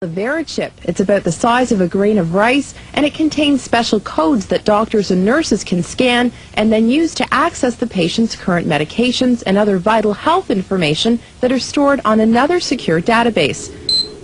The Vera chip. It's about the size of a grain of rice, and it contains special codes that doctors and nurses can scan and then use to access the patient's current medications and other vital health information that are stored on another secure database.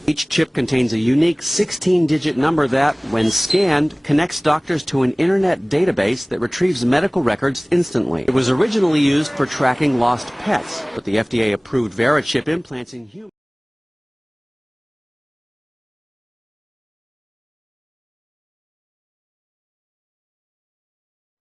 Each chip contains a unique 16-digit number that, when scanned, connects doctors to an internet database that retrieves medical records instantly. It was originally used for tracking lost pets, but the FDA-approved Vera chip implants in humans.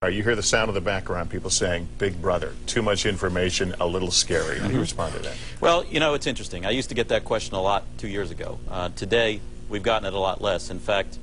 You hear the sound of the background, people saying, Big Brother, too much information, a little scary. How do you respond to that? Well, you know, it's interesting. I used to get that question a lot 2 years ago. Today, we've gotten it a lot less. In fact,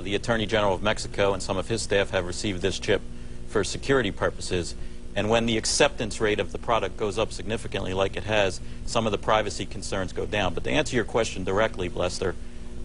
the Attorney General of Mexico and some of his staff have received this chip for security purposes. And when the acceptance rate of the product goes up significantly, like it has, some of the privacy concerns go down. But to answer your question directly, Lester,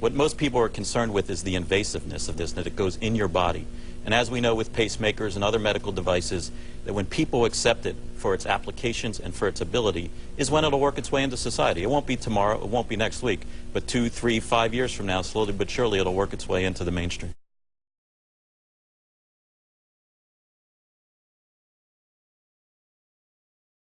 what most people are concerned with is the invasiveness of this, that it goes in your body. And as we know with pacemakers and other medical devices, that when people accept it for its applications and for its ability is when it'll work its way into society. It won't be tomorrow, it won't be next week, but 2, 3, 5 years from now, slowly but surely it'll work its way into the mainstream.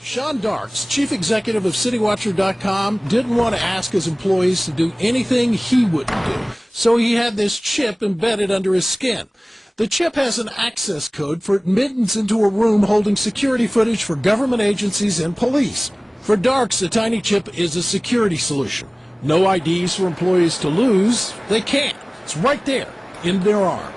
Sean Darks, chief executive of CityWatcher.com, didn't want to ask his employees to do anything he wouldn't do, so he had this chip embedded under his skin. The chip has an access code for admittance into a room holding security footage for government agencies and police. For Darks, the tiny chip is a security solution. No IDs for employees to lose. They can't. It's right there in their arm.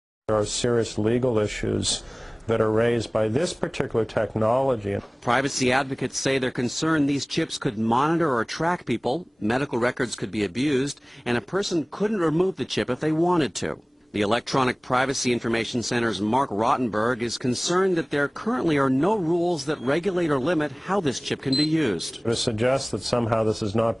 There are serious legal issues that are raised by this particular technology. Privacy advocates say they're concerned these chips could monitor or track people, medical records could be abused, and a person couldn't remove the chip if they wanted to. The Electronic Privacy Information Center's Mark Rottenberg is concerned that there currently are no rules that regulate or limit how this chip can be used. To suggest that somehow this is not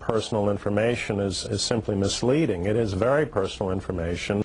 personal information is simply misleading. It is very personal information.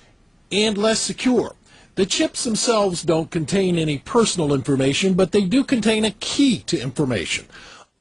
And less secure. The chips themselves don't contain any personal information, but they do contain a key to information.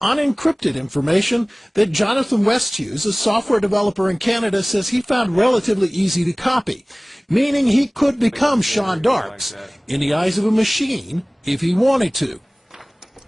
Unencrypted information that Jonathan Westhughes, a software developer in Canada, says he found relatively easy to copy, meaning he could become Sean Darks in the eyes of a machine if he wanted to.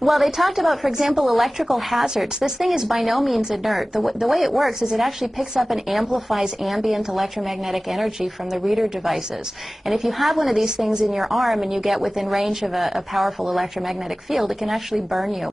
Well, they talked about, for example, electrical hazards. This thing is by no means inert. The way it works is it actually picks up and amplifies ambient electromagnetic energy from the reader devices. And if you have one of these things in your arm and you get within range of a powerful electromagnetic field, it can actually burn you.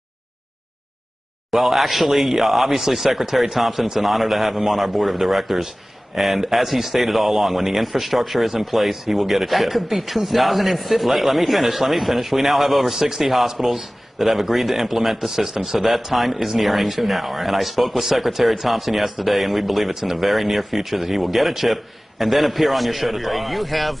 Well, actually, obviously, Secretary Thompson, it's an honor to have him on our board of directors. And as he stated all along, when the infrastructure is in place, he will get a chip. That could be 2050. Let me finish. We now have over 60 hospitals that have agreed to implement the system, so that time is nearing. 22 now, right? And I spoke with Secretary Thompson yesterday, and we believe it's in the very near future that he will get a chip and then appear on your show to talk. You have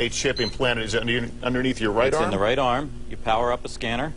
a chip implanted. Is it underneath your right arm? It's in the right arm. You power up a scanner,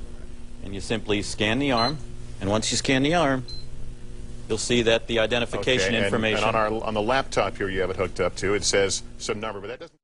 and you simply scan the arm. And once you scan the arm, you'll see that the identification information. And on the laptop here you have it hooked up to, it says some number, but that doesn't.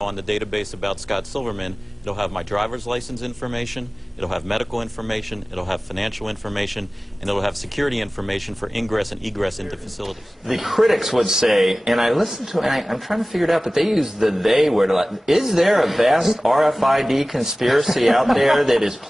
On the database about Scott Silverman, it'll have my driver's license information, it'll have medical information, it'll have financial information, and it'll have security information for ingress and egress into facilities. The critics would say, and I listened to it, and I'm trying to figure it out, but they use the they word a lot. Is there a vast RFID conspiracy out there that is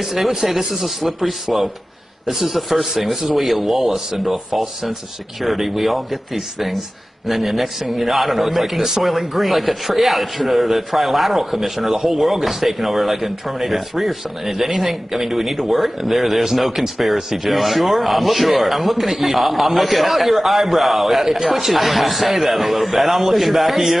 they would say this is a slippery slope. This is the first thing. This is where you lull us into a false sense of security. We all get these things. And then the next thing, you know, I don't know. It's making like Soylent Green. Like the Trilateral Commission, or the whole world gets taken over, like in Terminator 3 or something. Is anything? I mean, do we need to worry? There's no conspiracy, Joe. You sure? I'm sure. I'm looking at you. I'm looking at your eyebrow. It twitches when you say that a little bit. And I'm looking back at you.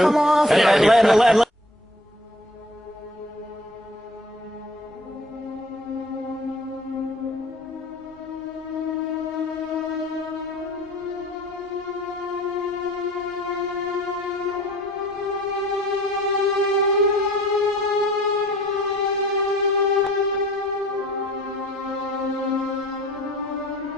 Come off?